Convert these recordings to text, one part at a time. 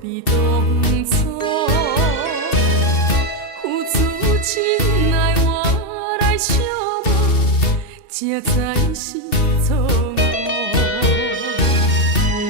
比当初，付出真爱换来寂寞，才知是错误。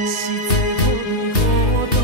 实在乎你糊涂，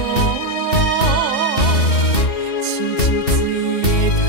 亲像水的窗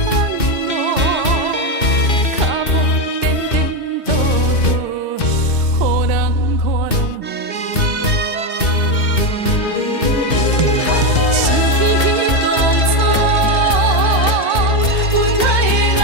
路，脚步颠颠倒倒，予人看拢无。想起当初，阮爱人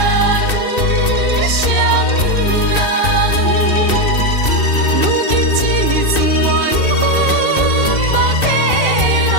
双人，如今只剩缘分目底路。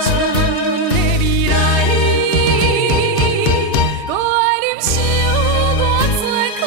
请问阮的未来，搁爱忍受偌多苦？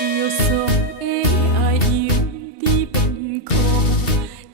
约束的爱用伫变苦，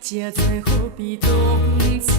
才知何必当初。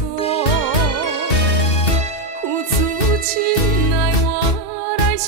付出真爱换来寂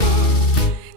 寞，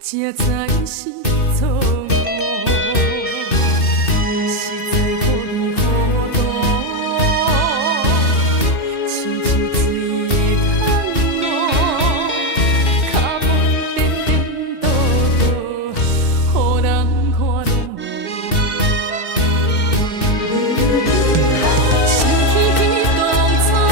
才知是错。